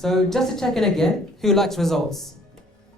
So just to check in again, who likes results?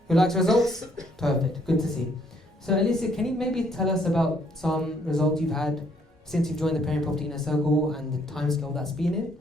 Who likes results? Perfect, good to see. So Alicia, can you maybe tell us about some results you've had since you've joined the Parent Property Inner Circle and the timescale that's been in?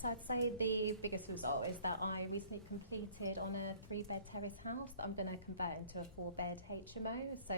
So I'd say the biggest result is that I recently completed on a 3-bed terrace house that I'm going to convert into a 4-bed HMO. So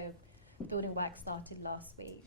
building work started last week.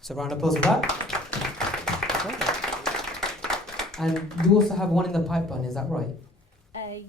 So round of applause for that. And you also have one in the pipeline, is that right?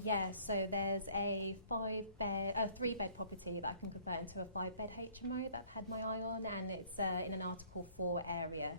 Yeah, so there's a 3-bed property that I can convert into a 5-bed HMO that I've had my eye on, and it's in an Article 4 area.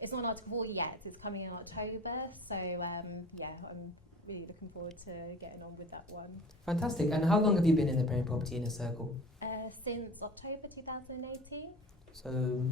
It's not an Article 4 yet, it's coming in October, so I'm really looking forward to getting on with that one. Fantastic. And how long have you been in the Parent Property Inner Circle? Since October 2018. So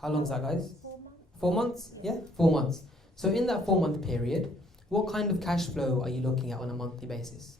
how long is that, guys? 4 months. 4 months? Yeah, 4 months. So in that 4-month period, what kind of cash flow are you looking at on a monthly basis?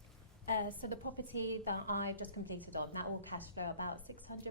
So the property that I've just completed on, that will cash flow about £600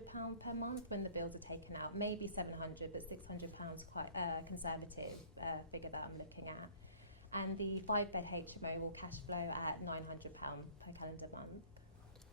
per month when the bills are taken out. Maybe £700, but £600 quite a conservative figure that I'm looking at. And the 5-bed HMO will cash flow at £900 per calendar month.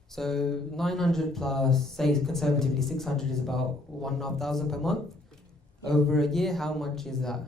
So 900 plus, say conservatively 600 is about 1,500 per month. Over a year, how much is that?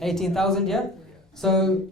18,000, yeah? So,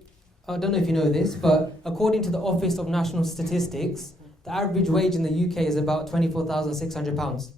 I don't know if you know this, but according to the Office of National Statistics, the average wage in the UK is about £24,600.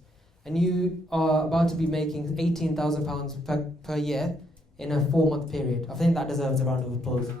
And you are about to be making £18,000 per year in a 4-month period. I think that deserves a round of applause.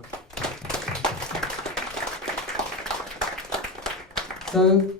So,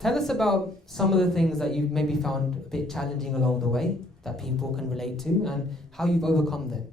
tell us about some of the things that you've maybe found a bit challenging along the way that people can relate to and how you've overcome them.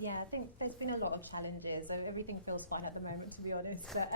Yeah, I think there's been a lot of challenges. So everything feels fine at the moment, to be honest. But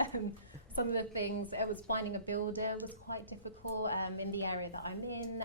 some of the things, it was finding a builder was quite difficult in the area that I'm in.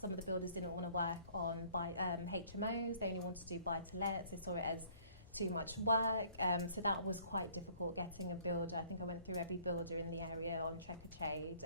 Some of the builders didn't want to work on HMOs. They only wanted to do buy-to-lets. They saw it as too much work. So that was quite difficult getting a builder. I think I went through every builder in the area on Trade,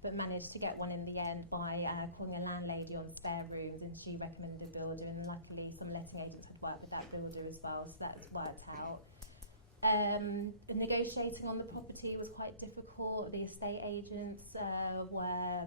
but managed to get one in the end by calling a landlady on spare rooms, and she recommended a builder, and luckily some letting agents had worked with that builder as well, so that's worked out. Negotiating on the property was quite difficult. The estate agents were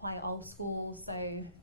quite old school, so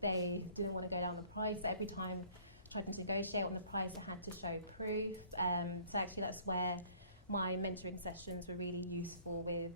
they didn't want to go down the price. Every time I tried to negotiate on the price, I had to show proof. So actually that's where my mentoring sessions were really useful with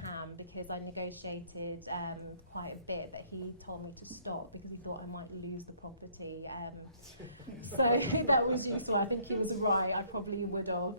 Kam, because I negotiated quite a bit, but he told me to stop because he thought I might lose the property. So that was useful. I think he was right. I probably would have,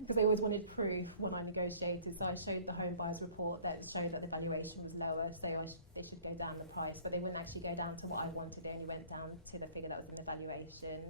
because they always wanted proof when I negotiated. So I showed the home buyers report that showed that the valuation was lower, so they should go down the price, but they wouldn't actually go down to what I wanted. They only went down to the figure that was in the valuation.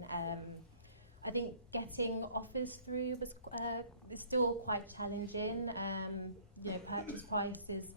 I think getting offers through was is still quite challenging. Purchase price is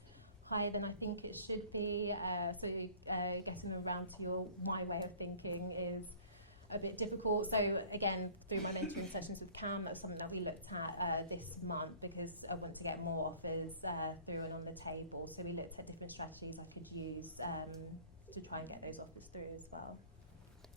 higher than I think it should be. So getting around to my way of thinking is a bit difficult. So again, through my mentoring sessions with Kam, that was something that we looked at this month, because I want to get more offers through and on the table. So we looked at different strategies I could use to try and get those offers through as well.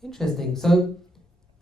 Interesting. So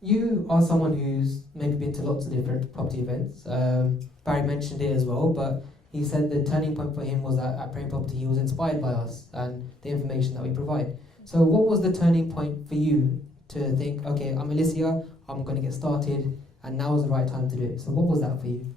you are someone who's maybe been to lots of different property events. Barry mentioned it as well, but he said the turning point for him was that at Parent Property he was inspired by us and the information that we provide. So what was the turning point for you to think, okay, I'm Alicia, I'm going to get started, and now is the right time to do it? So what was that for you?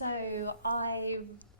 So I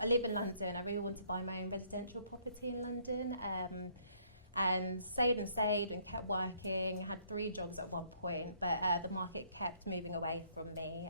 live in London. I really want to buy my own residential property in London. And saved and kept working, had 3 jobs at one point, but the market kept moving away from me.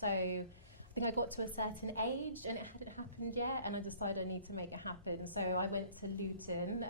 So I think I got to a certain age and it hadn't happened yet, and I decided I need to make it happen. So I went to Luton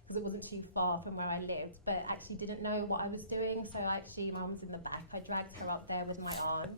because it wasn't too far from where I lived, but actually didn't know what I was doing. So my mum was in the back. I dragged her up there with my aunt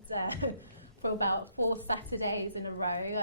for about 4 Saturdays in a row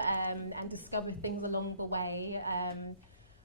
and discovered things along the way,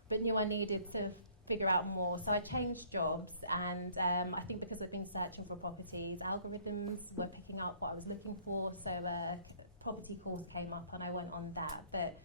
but knew I needed to figure out more. So I changed jobs, and I think because I've been searching for properties, algorithms were picking up what I was looking for, so property calls came up and I went on that. But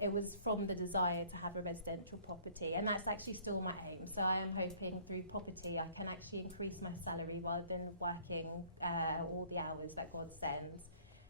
it was from the desire to have a residential property, and that's actually still my aim. So I am hoping through property I can actually increase my salary rather than working all the hours that God sends,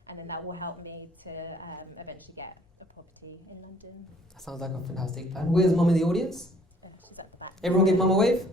and then that will help me to eventually get a property in London. That sounds like a fantastic plan. Where's Mum in the audience? She's at the back. Everyone give Mum a wave.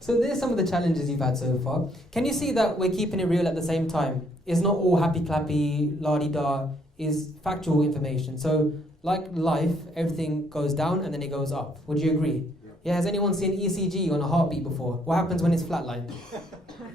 So there's some of the challenges you've had so far. Can you see that we're keeping it real at the same time? It's not all happy clappy, la-di-da, is factual information. So like life, everything goes down and then it goes up. Would you agree? Yeah, has anyone seen ECG on a heartbeat before? What happens when it's flatlined?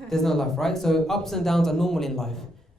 There's no life, right? So ups and downs are normal in life,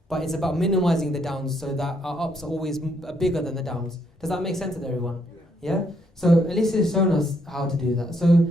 but it's about minimizing the downs so that our ups are always bigger than the downs. Does that make sense to everyone? Yeah? So Alicia has shown us how to do that. So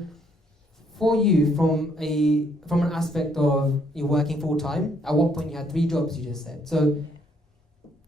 for you, from an aspect of you're working full-time, at one point you had 3 jobs, you just said. So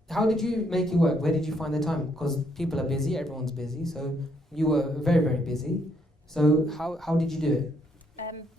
how did you make it work? Where did you find the time? Because people are busy, everyone's busy, so you were very, very busy. So how did you do it?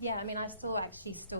Yeah, I mean, I've still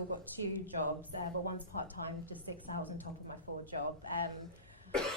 got 2 jobs, but one's part-time, just 6 hours on top of my 4 job.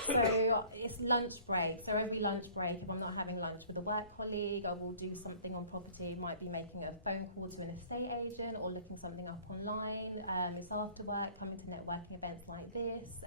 So it's lunch break. So every lunch break, if I'm not having lunch with a work colleague, I will do something on property. Might be making a phone call to an estate agent or looking something up online. It's after work, coming to networking events like this.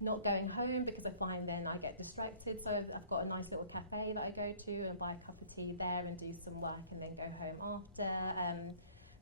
Not going home because I find then I get distracted. So I've got a nice little cafe that I go to and buy a cup of tea there and do some work and then go home after.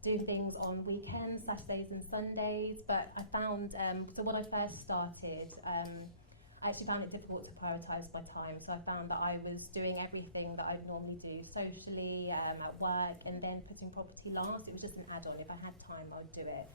Do things on weekends, Saturdays and Sundays. But I found, so when I first started, I actually found it difficult to prioritise my time. So I found that I was doing everything that I'd normally do socially, at work, and then putting property last. It was just an add-on. If I had time, I would do it.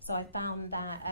So I found that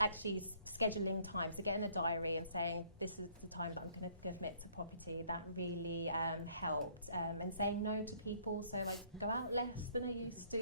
actually scheduling time, so getting a diary and saying this is the time that I'm going to commit to property, that really helped. And saying no to people, so I go out less than I used to.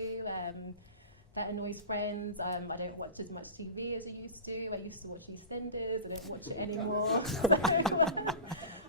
That annoys friends. I don't watch as much TV as I used to. I used to watch EastEnders. I don't watch it anymore.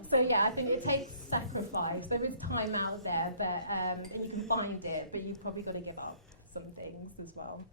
So yeah, I think it takes sacrifice. There is time out there, but and you can find it, but you've probably got to give up some things as well.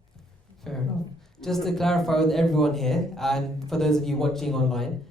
Fair enough. Just to clarify with everyone here, and for those of you watching online,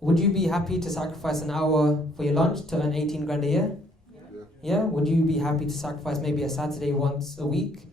would you be happy to sacrifice an hour for your lunch to earn 18 grand a year? Yeah? Would you be happy to sacrifice maybe a Saturday once a week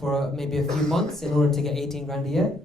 for maybe a few months in order to get 18 grand a year?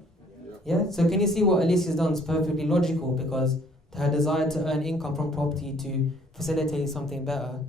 Yeah? So can you see what Alicia's done is perfectly logical, because her desire to earn income from property to facilitate something better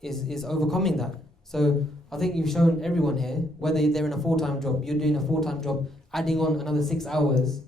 is overcoming that. So I think you've shown everyone here, whether they're in a full-time job, you're doing a full-time job, adding on another 6 hours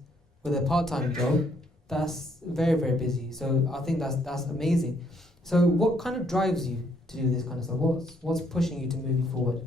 with a part-time job, that's very, very busy. So I think that's amazing. So what kind of drives you to do this kind of stuff? What's pushing you to move you forward?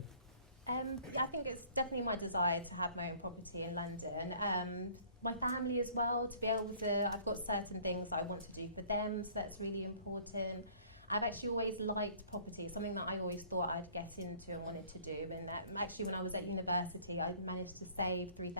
I think it's definitely my desire to have my own property in London. My family as well, to be able to, I've got certain things I want to do for them, so that's really important. I've actually always liked property, something that I always thought I'd get into and wanted to do. And actually when I was at university, I managed to save £3,000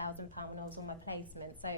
when I was on my placement. So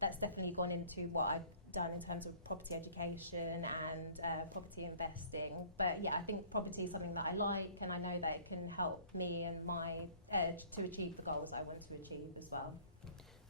that's definitely gone into what I've done in terms of property education and property investing. But yeah, I think property is something that I like, and I know that it can help me and my to achieve the goals I want to achieve as well.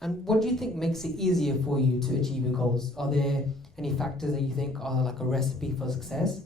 And what do you think makes it easier for you to achieve your goals? Are there any factors that you think are like a recipe for success?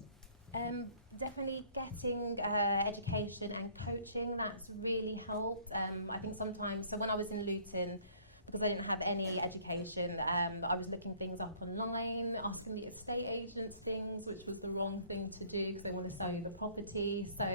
Definitely getting education and coaching, that's really helped. I think sometimes, so when I was in Luton, because I didn't have any education, I was looking things up online, asking the estate agents things, which was the wrong thing to do because they want to sell you the property. So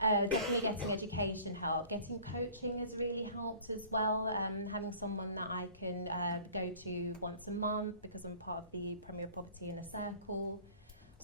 definitely getting education helped. Getting coaching has really helped as well. Having someone that I can go to once a month, because I'm part of the Premier Property Inner Circle.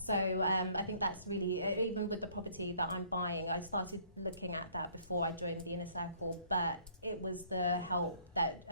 So I think that's really, even with the property that I'm buying, I started looking at that before I joined the Inner Circle, but it was the help that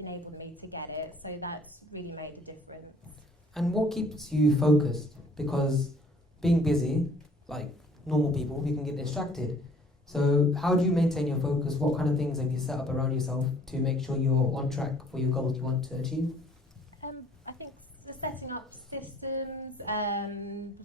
enabled me to get it. So that's really made a difference. And what keeps you focused? Because being busy, like normal people, we can get distracted. So how do you maintain your focus? What kind of things have you set up around yourself to make sure you're on track for your goals you want to achieve? I think setting up systems,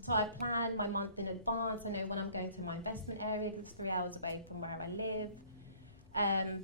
so I plan my month in advance. I know when I'm going to my investment area, it's 3 hours away from where I live.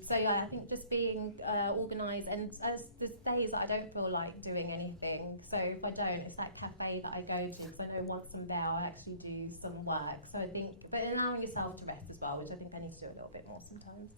So yeah, I think just being organised, and as there's days that I don't feel like doing anything. So if I don't, it's that cafe that I go to. So I know once I'm there, I'll actually do some work. So I think, but allowing yourself to rest as well, which I think I need to do a little bit more sometimes.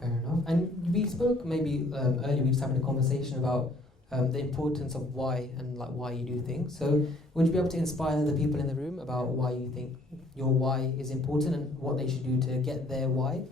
Fair enough. And we spoke maybe earlier, we were just having a conversation about the importance of why and like why you do things. So would you be able to inspire the people in the room about why you think your why is important and what they should do to get their why?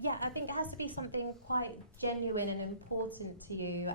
Yeah, I think it has to be something quite genuine and important to you.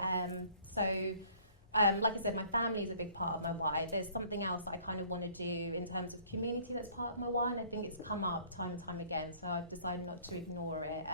Like I said, my family is a big part of my why. There's something else I kind of want to do in terms of community that's part of my why, and I think it's come up time and time again, so I've decided not to ignore it.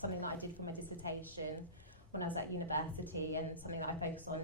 Something that I did for my dissertation when I was at university, and something that I focus on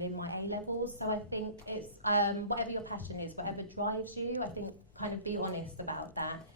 in my A-levels. So I think it's whatever your passion is, whatever drives you, I think kind of be honest about that.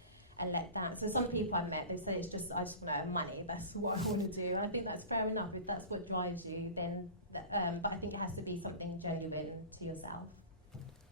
And let that. So some people I've met, they say it's just, I just want to earn money. That's what I want to do. I think that's fair enough. If that's what drives you, then. But I think it has to be something genuine to yourself.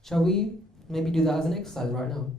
Shall we maybe do that as an exercise right now?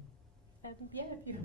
Yeah, if you.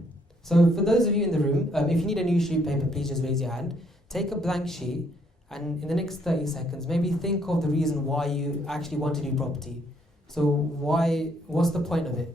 So for those of you in the room, if you need a new sheet of paper, please just raise your hand. Take a blank sheet, and in the next 30 seconds, maybe think of the reason why you actually want to do property. So what's the point of it?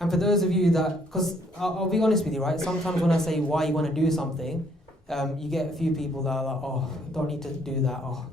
And for those of you that, because I'll be honest with you, right? Sometimes when I say why you want to do something, you get a few people that are like, oh, don't need to do that. Oh,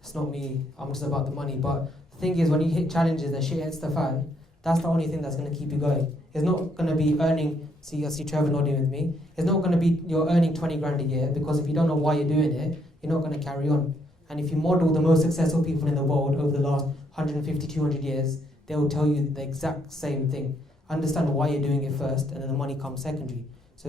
it's not me. I'm just about the money. But the thing is, when you hit challenges and shit hits the fan, that's the only thing that's going to keep you going. It's not going to be earning, I see Trevor nodding with me. It's not going to be you're earning 20 grand a year, because if you don't know why you're doing it, you're not going to carry on. And if you model the most successful people in the world over the last 150, 200 years, they will tell you the exact same thing. Understand why you're doing it first, and then the money comes secondary. So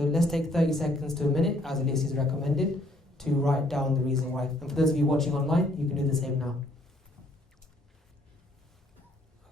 let's take 30 seconds to a minute, as Alicia has recommended, to write down the reason why. And for those of you watching online, you can do the same now.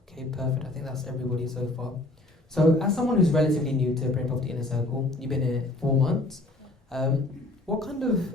Okay, perfect. I think that's everybody so far. So as someone who's relatively new to Brain Property Inner Circle, you've been here 4 months. What kind of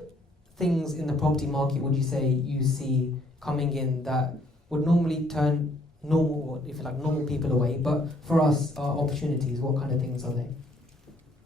things in the property market would you say you see coming in that would normally turn normal, if you like, normal people away, but for us are opportunities? What kind of things are they?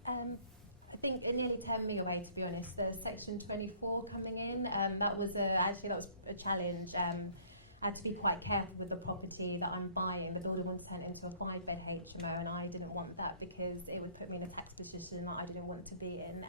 I think it nearly turned me away, to be honest. The Section 24 coming in, that was a challenge. I had to be quite careful with the property that I'm buying. The builder wanted to turn it into a 5-bed HMO, and I didn't want that because it would put me in a tax position that I didn't want to be in.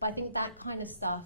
But I think that kind of stuff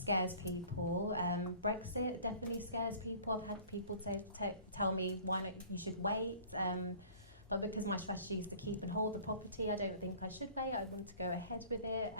scares people. Brexit definitely scares people. I've had people tell me why not, you should wait. But because my strategy is to keep and hold the property, I don't think I should wait. I want to go ahead with it.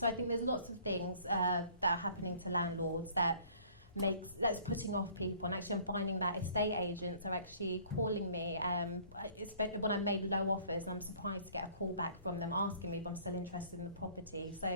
So I think there's lots of things that are happening to landlords that's putting off people. And actually I'm finding that estate agents are actually calling me, especially when I made low offers, and I'm surprised to get a call back from them asking me if I'm still interested in the property. So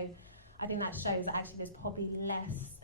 I think that shows that actually there's probably less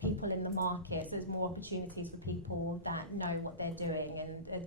people in the market, so there's more opportunities for people that know what they're doing and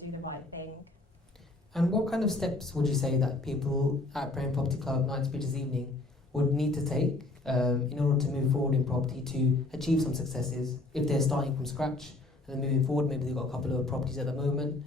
do the right thing. And what kind of steps would you say that people at Brain Property Club, Knightsbridge's Evening, would need to take in order to move forward in property to achieve some successes? If they're starting from scratch and then moving forward, maybe they've got a couple of properties at the moment,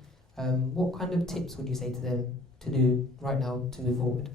what kind of tips would you say to them to do right now to move forward?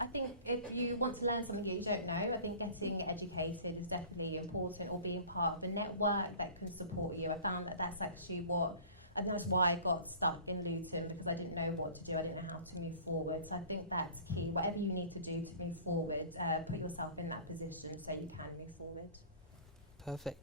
I think if you want to learn something that you don't know, I think getting educated is definitely important, or being part of a network that can support you. I found that that's actually and that's why I got stuck in Luton, because I didn't know what to do, I didn't know how to move forward. So I think that's key. Whatever you need to do to move forward, put yourself in that position so you can move forward. Perfect.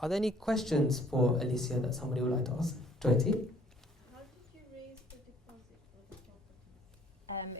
Are there any questions for Alicia that somebody would like to ask? Joyty?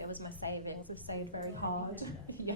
It was my savings. It was saved very hard. Yeah.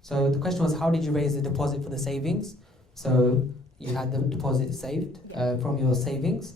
So the question was, how did you raise the deposit for the savings? So you had the deposit saved from your savings.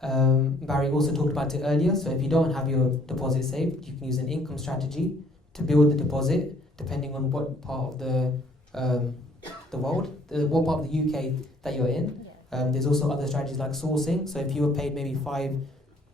Barry also talked about it earlier. So if you don't have your deposit saved, you can use an income strategy to build the deposit, depending on what part of the world, what part of the UK that you're in. Yeah. There's also other strategies like sourcing. So if you were paid maybe £5,000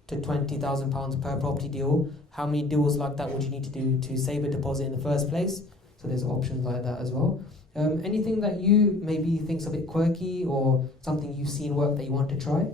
to £20,000 per property deal, how many deals like that would you need to do to save a deposit in the first place? So there's options like that as well. Anything that you maybe think's a bit quirky or something you've seen work that you want to try?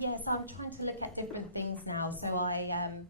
Yeah, so I'm trying to look at different things now. So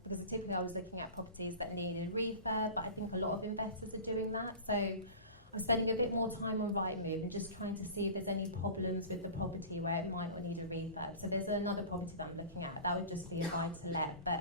because typically I was looking at properties that needed refurb, but I think a lot of investors are doing that. So I'm spending a bit more time on Rightmove and just trying to see if there's any problems with the property where it might or need a refurb. So there's another property that I'm looking at. That would just be a buy-to-let, but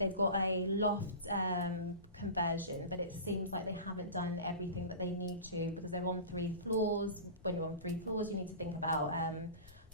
they've got a loft conversion, but it seems like they haven't done everything that they need to because they're on 3 floors. When you're on 3 floors, you need to think about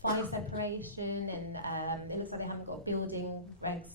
fire separation, and it looks like they haven't got building regs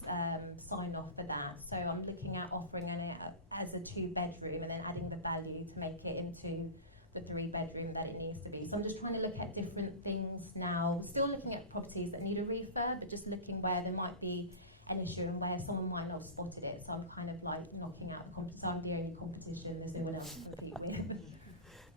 sign off for that. So I'm looking at offering it as a 2-bedroom and then adding the value to make it into the 3-bedroom that it needs to be. So I'm just trying to look at different things now. Still looking at properties that need a refurb, but just looking where there might be an issue and where someone might not have spotted it. So I'm kind of like knocking out the competition. So I'm the only competition. There's no one else to compete with.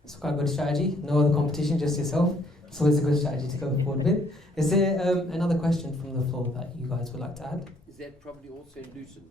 It's quite a good strategy. No other competition, just yourself. So it's a good strategy to go forward with. Is there another question from the floor that you guys would like to add? Is that property also in Luton?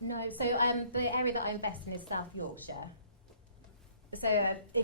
No, so the area that I invest in is South Yorkshire. So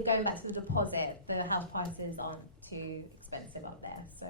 going back to the deposit, the house prices aren't too expensive up there. So.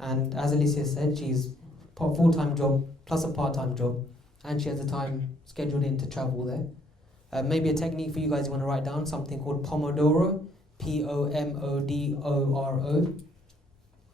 And as Alicia said, she's a full-time job plus a part-time job, and she has the time scheduled in to travel there. Maybe a technique for you guys you want to write down, something called Pomodoro, Pomodoro.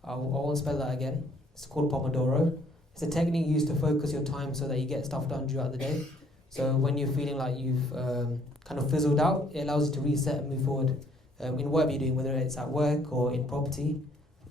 I won't spell that again. It's called Pomodoro. It's a technique used to focus your time so that you get stuff done throughout the day. So when you're feeling like you've kind of fizzled out, it allows you to reset and move forward in whatever you're doing, whether it's at work or in property.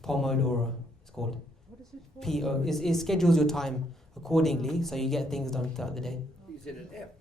Pomodoro, it's called. What is it for? It schedules your time accordingly so you get things done throughout the day. Is it an app?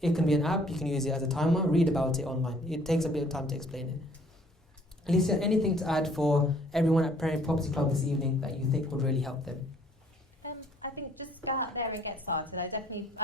It can be an app, you can use it as a timer, read about it online. It takes a bit of time to explain it. Alicia, anything to add for everyone at Premier Property Club this evening that you think would really help them? I think just go out there and get started. I think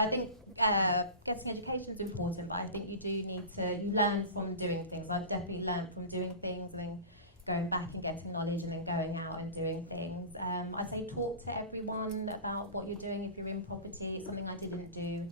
getting education is important, but I think you do need to, you learn from doing things. I've definitely learned from doing things and then going back and getting knowledge and then going out and doing things. I say talk to everyone about what you're doing if you're in property. It's something I didn't do.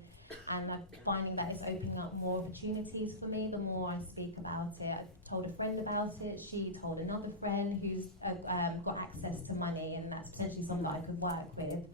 And I'm finding that it's opening up more opportunities for me the more I speak about it. I told a friend about it, she told another friend who's got access to money, and that's potentially someone that I could work with.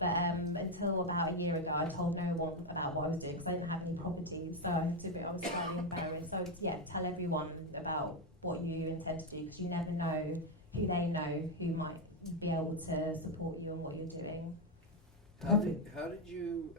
But until about a year ago, I told no one about what I was doing because I didn't have any properties, so I was slightly embarrassed. So yeah, tell everyone about what you intend to do because you never know who they know who might be able to support you in what you're doing. How did you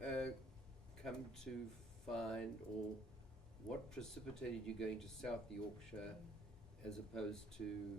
come to find, or what precipitated you going to South Yorkshire as opposed to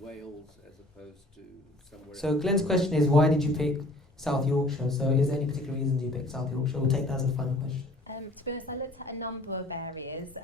Wales, as opposed to somewhere else? So Glenn's question is, why did you pick South Yorkshire? So is there any particular reason you picked South Yorkshire? We'll take that as a final question. To be honest, I looked at a number of areas.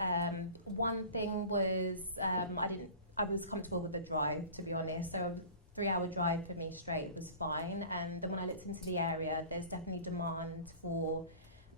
One thing was I was comfortable with the drive, to be honest. So a 3-hour drive for me straight was fine. And then when I looked into the area, there's definitely demand for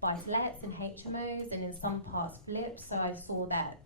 buy-to-lets and HMOs, and in some parts flips. So I saw that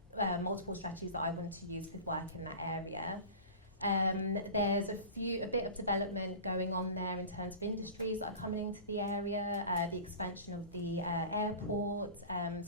multiple strategies that I wanted to use could work in that area. There's a bit of development going on there in terms of industries that are coming into the area, the expansion of the airport.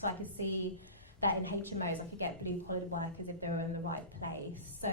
So I could see that in HMOs I could get blue-collar workers if they were in the right place. So,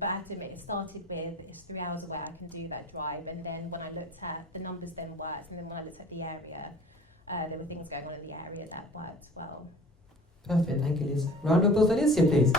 but I have to admit, it started with it's 3 hours away, I can do that drive, and then when I looked at the numbers, then worked, and then when I looked at the area. There were things going on in the area that worked well. Perfect, thank you, Liz. Round of applause for Alicia, please.